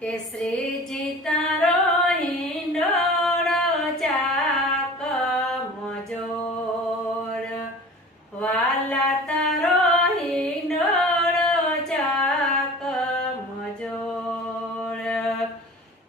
કે શ્રીજી તારો હિંડોળો ચાક મજોર, વાલા તારો હિંડોળો ચાક મજોર,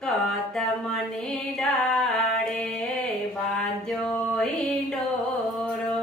કદમની ડાળે બાંધ્યો હિંડોળો,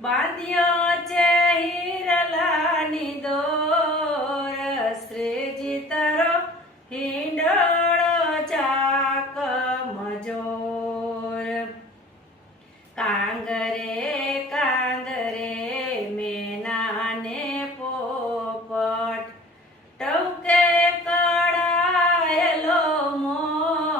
બાંધ્યો છે હિરલાની દોર, શ્રીજી તારો હિંડોળો